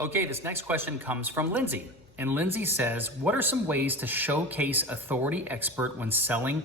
Okay, this next question comes from Lindsey. And Lindsey says, what are some ways to showcase authority expert when selling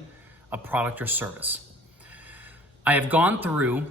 a product or service? I have gone through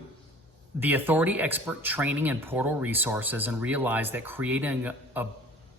the authority expert training and portal resources and realized that creating a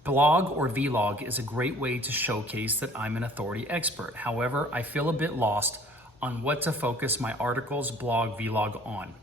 blog or vlog is a great way to showcase that I'm an authority expert. However, I feel a bit lost on what to focus my articles, blog, vlog on.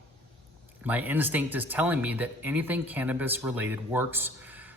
My instinct is telling me that anything cannabis related works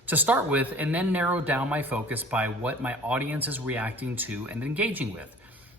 to start with, and then narrow down my focus by what my audience is reacting to and engaging with.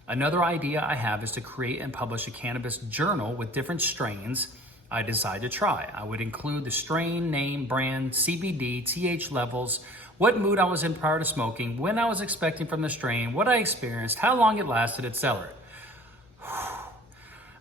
Another idea I have is to create and publish a cannabis journal with different strains I decide to try. I would include the strain, name, brand, CBD, TH levels, what mood I was in prior to smoking, when I was expecting from the strain, what I experienced, how long it lasted, etc.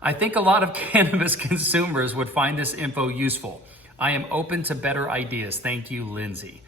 I think a lot of cannabis consumers would find this info useful. I am open to better ideas. Thank you, Lindsey.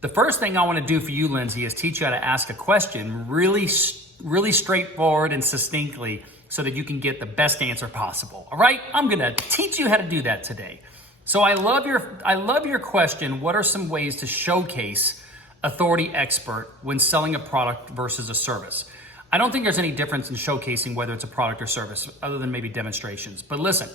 The first thing I want to do for you, Lindsey, is teach you how to ask a question really straightforward and succinctly so that you can get the best answer possible. All right? I'm going to teach you how to do that today. So I love your question. What are some ways to showcase authority expert when selling a product versus a service? I don't think there's any difference in showcasing whether it's a product or service other than maybe demonstrations. But listen,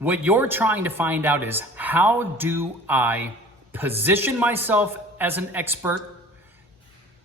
what you're trying to find out is, how do I position myself as an expert?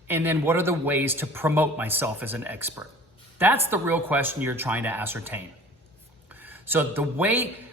And then what are the ways to promote myself as an expert? That's the real question you're trying to ascertain. So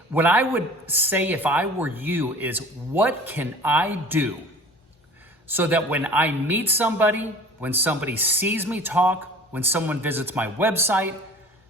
what I would say if I were you is, what can I do so that when I meet somebody, when somebody sees me talk, when someone visits my website,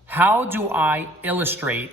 how do I illustrate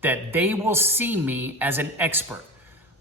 that they will see me as an expert?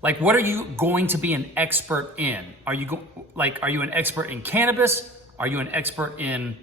Like, what are you going to be an expert in? Are you an expert in cannabis? Are you an expert in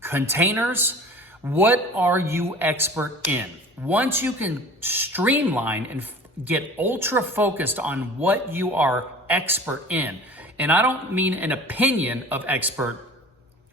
containers? What are you expert in? Once you can streamline and get ultra focused on what you are expert in, and I don't mean an opinion of expert,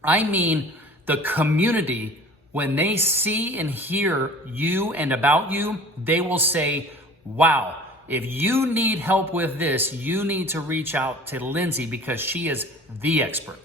I mean the community, when they see and hear you and about you, they will say, wow, if you need help with this, you need to reach out to Lindsey because she is the expert.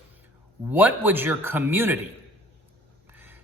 What would your community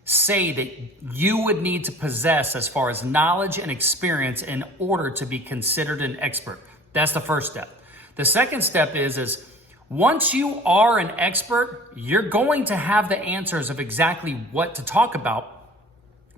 say that you would need to possess as far as knowledge and experience in order to be considered an expert? That's the first step. The second step is once you are an expert, you're going to have the answers of exactly what to talk about,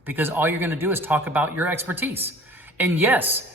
because all you're going to do is talk about your expertise. And yes,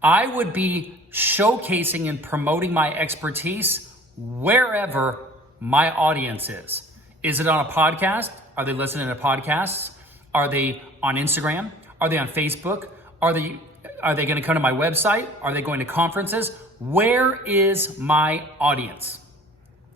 I would be showcasing and promoting my expertise wherever my audience is. Is it on a podcast? Are they listening to podcasts? Are they on Instagram? Are they on Facebook? Are they going to come to my website? Are they going to conferences? Where is my audience?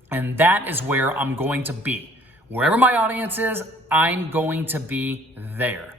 And that is where I'm going to be. Wherever my audience is, I'm going to be there.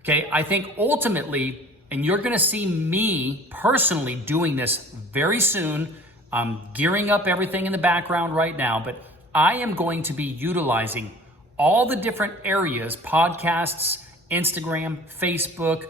Okay, I think ultimately, and you're going to see me personally doing this very soon. I'm gearing up everything in the background right now, but I am going to be utilizing all the different areas, podcasts, Instagram, Facebook.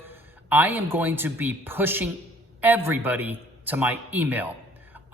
I am going to be pushing everybody to my email.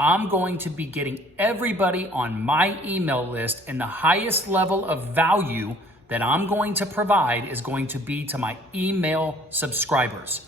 I'm going to be getting everybody on my email list, and the highest level of value that I'm going to provide is going to be to my email subscribers.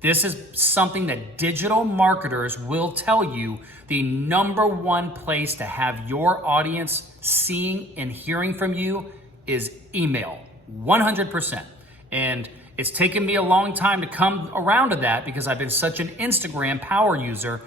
This is something that digital marketers will tell you the number one place to have your audience seeing and hearing from you is email, 100%. And it's taken me a long time to come around to that because I've been such an Instagram power user.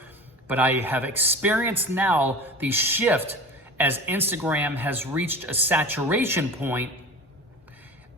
But I have experienced now the shift as Instagram has reached a saturation point.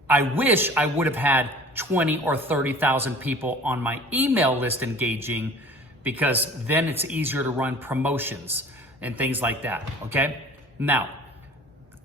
I wish I would have had 20 or 30,000 people on my email list engaging, because then it's easier to run promotions and things like that, okay? Now,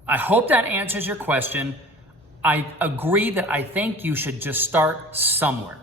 I hope that answers your question. I agree that I think you should just start somewhere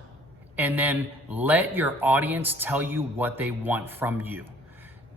and then let your audience tell you what they want from you.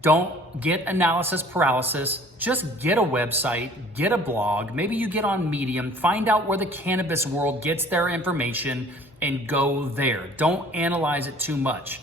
Don't get analysis paralysis. Just get a website, get a blog. Maybe you get on Medium, find out where the cannabis world gets their information and go there. Don't analyze it too much.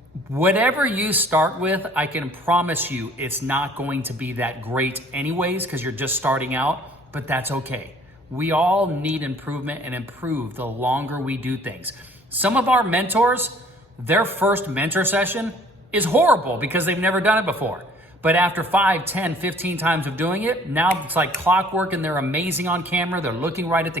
Whatever you start with, I can promise you it's not going to be that great anyways because you're just starting out, but that's okay. We all need improvement and improve the longer we do things. Some of our mentors, their first mentor session is horrible because they've never done it before. But after 5, 10, 15 times of doing it, now it's like clockwork and they're amazing on camera. They're looking right at the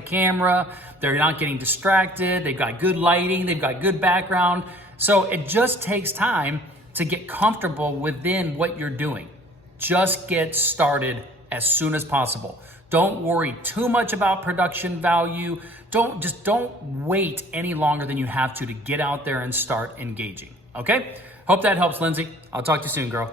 camera. They're not getting distracted. They've got good lighting. They've got good background. So it just takes time to get comfortable within what you're doing. Just get started as soon as possible. Don't worry too much about production value. Don't wait any longer than you have to get out there and start engaging. Okay? Hope that helps, Lindsay. I'll talk to you soon, girl.